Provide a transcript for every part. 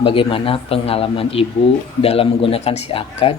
Bagaimana pengalaman Ibu dalam menggunakan si akad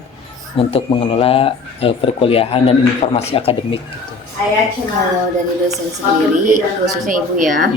untuk mengelola perkuliahan dan informasi akademik gitu? Kalau dari dosen sendiri, khususnya Ibu ya,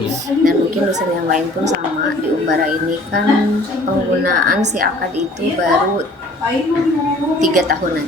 dan mungkin dosen yang lain pun sama, di Umbara ini kan penggunaan si akad itu baru 3 tahunan.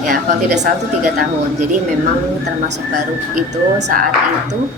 Ya, kalau tidak salah itu 3 tahun. Jadi memang termasuk baru itu saat itu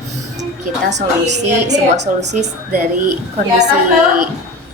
kita sebuah solusi dari kondisi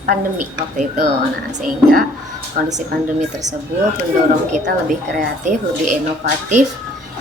pandemi waktu itu. Nah, sehingga kondisi pandemi tersebut mendorong kita lebih kreatif, lebih inovatif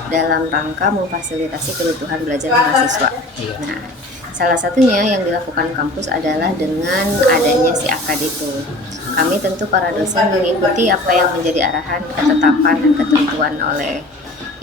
dalam rangka memfasilitasi kebutuhan belajar mahasiswa. Nah, salah satunya yang dilakukan kampus adalah dengan adanya si akad itu. Kami tentu para dosen mengikuti apa yang menjadi arahan, ketetapan, dan ketentuan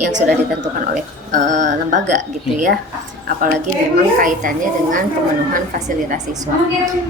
yang sudah ditentukan oleh lembaga gitu ya. Apalagi memang kaitannya dengan pemenuhan fasilitas siswa.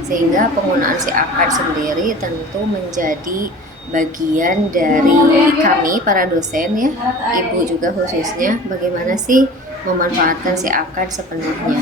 Sehingga penggunaan si akad sendiri tentu menjadi bagian dari kami para dosen ya, Ibu juga khususnya, bagaimana sih memanfaatkan si akad sepenuhnya.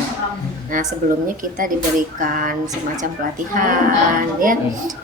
Nah, sebelumnya kita diberikan semacam pelatihan ya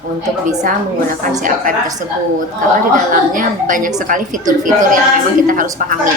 untuk bisa menggunakan si akad tersebut, karena di dalamnya banyak sekali fitur-fitur yang memang kita harus pahami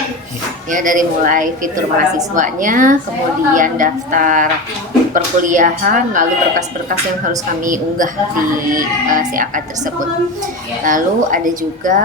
ya, dari mulai fitur mahasiswanya, kemudian daftar perkuliahan, lalu berkas-berkas yang harus kami unggah di si akad tersebut. Lalu ada juga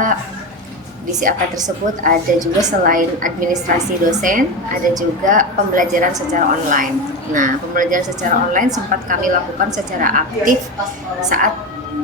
di si akad tersebut ada juga selain administrasi dosen, ada juga pembelajaran secara online. Nah, pembelajaran secara online sempat kami lakukan secara aktif saat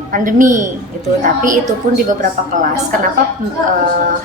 pandemi gitu, tapi itu pun di beberapa kelas. Kenapa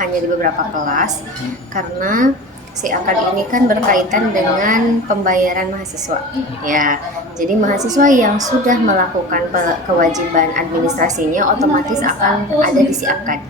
hanya di beberapa kelas? Karena si akad ini kan berkaitan dengan pembayaran mahasiswa ya. Jadi mahasiswa yang sudah melakukan kewajiban administrasinya otomatis akan ada di si akad.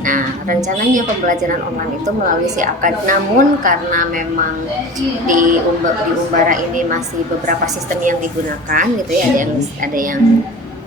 Nah, rencananya pembelajaran online itu melalui si akad. Namun karena memang di Umbara ini masih beberapa sistem yang digunakan gitu ya, ada yang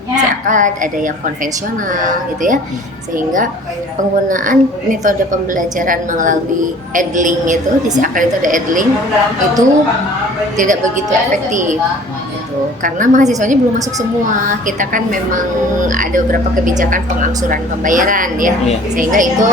si akad, ada yang konvensional gitu ya, sehingga penggunaan metode pembelajaran melalui Edling itu di si akad itu ada Edling itu tidak begitu efektif gitu, karena mahasiswanya belum masuk semua. Kita kan memang ada beberapa kebijakan pengangsuran pembayaran ya, sehingga itu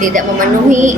tidak memenuhi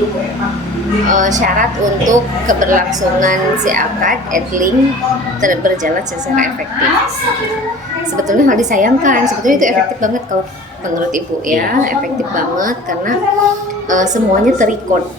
syarat untuk keberlangsungan si akad Edling berjalan secara efektif. Sebetulnya hal disayangkan, sebetulnya itu efektif banget kalau menurut Ibu ya, efektif banget karena semuanya terrecord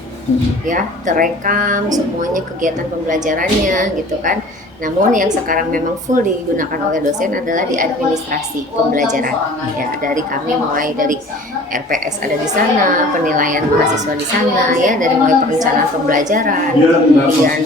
ya, terekam semuanya kegiatan pembelajarannya gitu kan. Namun yang sekarang memang full digunakan oleh dosen adalah di administrasi pembelajaran ya, dari kami mulai dari RPS ada di sana, penilaian mahasiswa di sana ya, dari mulai perencanaan pembelajaran, kemudian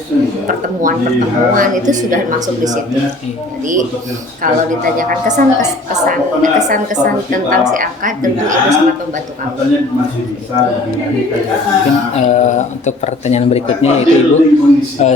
pertemuan itu sudah masuk di situ. Jadi kalau ditanyakan kesan-kesan tentang si akad, tentu itu sangat membantu kami. Mungkin untuk pertanyaan berikutnya yaitu Ibu,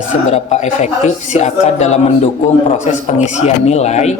seberapa efektif si akad dalam mendukung proses pengisian nilai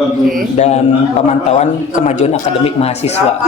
dan pemantauan kemajuan akademik mahasiswa?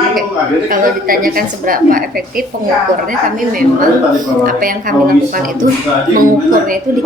Kalau ditanyakan seberapa efektif, pengukurnya kami memang apa yang kami lakukan itu mengukurnya itu di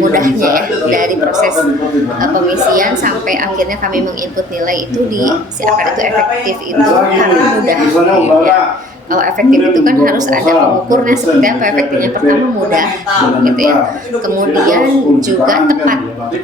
mudahnya ya, dari proses pengisian sampai akhirnya kami menginput nilai itu di si akad itu efektif itu karena mudah ya. Kalau efektif itu kan harus ada pengukurnya seperti apa efektifnya. Pertama mudah gitu ya, kemudian juga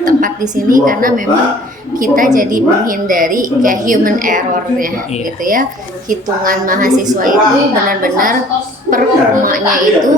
tepat di sini karena memang kita jadi menghindari kayak human errornya gitu ya. Hitungan mahasiswa itu benar-benar performanya itu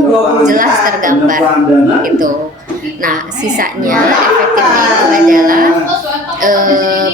jelas tergambar gitu. Nah, sisanya efektifnya itu adalah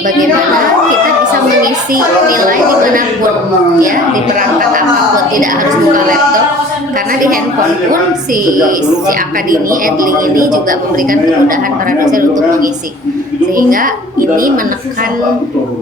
bagaimana kita bisa mengisi nilai dimanapun ya, di perangkat apapun, tidak harus buka laptop, karena di handphone pun si akad ini, Edling ini juga memberikan kemudahan para dosen untuk mengisi, sehingga ini menekan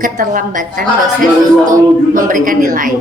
keterlambatan dosen untuk memberikan nilai.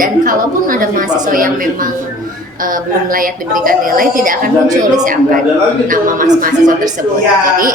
Dan kalaupun ada mahasiswa yang memang belum layak diberikan nilai, tidak akan muncul di si akad nama mahasiswa tersebut. Jadi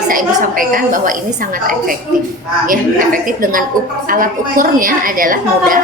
bisa Ibu sampaikan bahwa ini sangat efektif ya, efektif dengan alat ukurnya adalah mudah,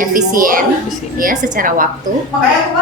efisien ya secara waktu,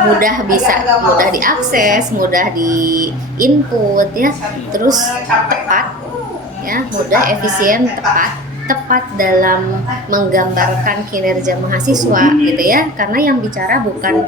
mudah diakses, mudah di input ya, terus tepat ya, mudah, efisien, tepat tepat dalam menggambarkan kinerja mahasiswa gitu ya, karena yang bicara bukan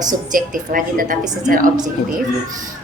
subjektif lagi tetapi secara objektif.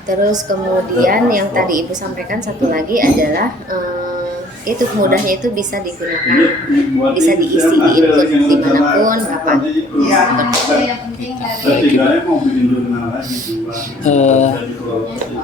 Terus kemudian yang tadi Ibu sampaikan satu lagi adalah itu mudahnya itu bisa digunakan, bisa diisi, diinput dimanapun, kapan.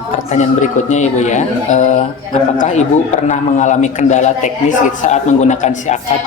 Pertanyaan berikutnya Ibu ya, apakah Ibu pernah mengalami kendala teknis gitu saat menggunakan si akad?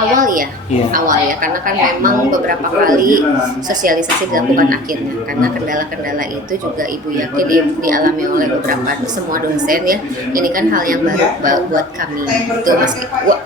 Awal ya, Iya. awal ya, karena kan memang beberapa kali sosialisasi dilakukan akhirnya, karena kendala-kendala itu juga Ibu yakin dialami oleh beberapa semua dosen ya. Ini kan hal yang baru buat kami. Itu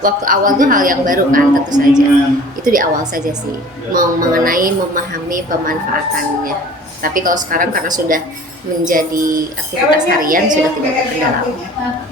waktu awal tuh hal yang baru kan, tentu saja. Itu di awal saja sih, mengenai memahami pemanfaatannya. Tapi kalau sekarang karena sudah menjadi aktivitas harian sudah tidak terkendala.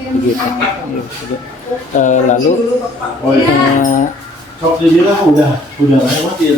Begitu. Lalu udah lewat ya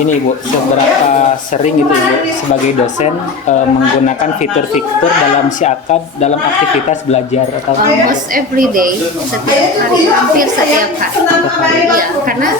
ini Ibu, seberapa sering itu Ibu sebagai dosen menggunakan fitur-fitur dalam si akad dalam aktivitas belajar atau Almost every day, setiap hari, hampir setiap hari. Iya, karena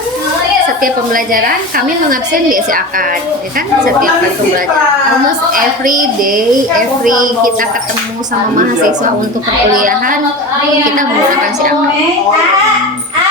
setiap pembelajaran kami mengabsen di si akad, ya kan? Setiap hari pembelajaran, almost every day, kita ketemu sama mahasiswa untuk perkuliahan, kita menggunakan si akad.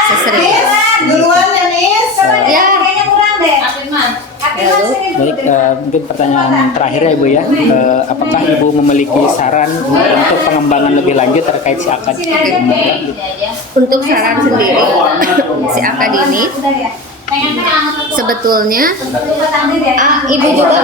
Sesering. Duluan ya Nis. Ya. Kayaknya kurang deh. Lalu, baik, mungkin pertanyaan terakhir ya Ibu ya, apakah Ibu memiliki saran untuk pengembangan lebih lanjut terkait si akad? untuk saran sendiri, si akad ini sebetulnya Ibu juga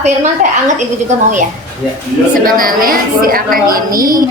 Firman teh anget, Ibu juga mau ya. Sebenarnya si akad ini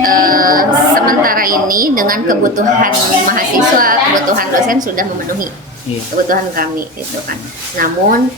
sementara ini dengan kebutuhan mahasiswa, kebutuhan dosen sudah memenuhi kebutuhan kami itu kan. Namun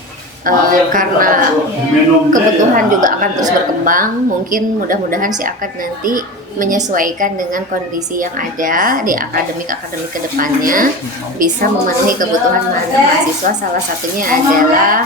karena kebutuhan juga akan terus berkembang, mungkin mudah-mudahan si akad nanti menyesuaikan dengan kondisi yang ada di akademik ke depannya, bisa memenuhi kebutuhan mahasiswa. Salah satunya adalah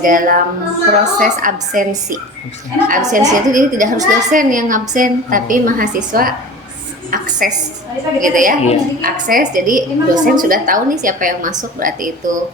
dalam proses absensi. Absensi itu jadi tidak harus dosen yang absen, tapi mahasiswa akses gitu ya, akses. Jadi dosen sudah tahu nih siapa yang masuk, berarti itu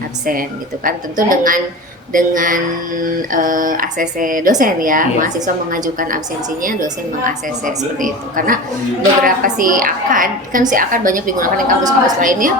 absen gitu kan. Tentu dengan ACC dosen ya, mahasiswa mengajukan absensinya, dosen meng-ACC seperti itu. Karena beberapa si akad, kan si akad banyak digunakan di kampus-kampus lainnya,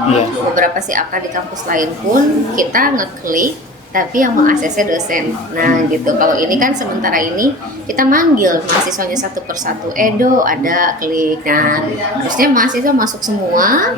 beberapa si akad di kampus lain pun kita ngeklik tapi yang meng-ACC dosen. Nah gitu, kalau ini kan sementara ini kita manggil mahasiswanya satu persatu, Edo ada, klik. Nah harusnya mahasiswa masuk semua.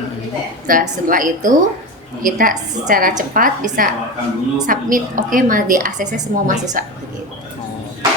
Setelah itu kita secara cepat bisa submit, oke, di ACC semua mahasiswa gitu.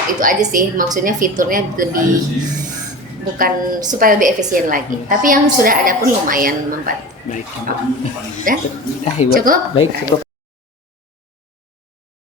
Itu aja sih, maksudnya fiturnya lebih, bukan supaya lebih efisien lagi, tapi yang sudah ada pun lumayan membantu. Baik. Udah? Ibu. Cukup? Baik, cukup.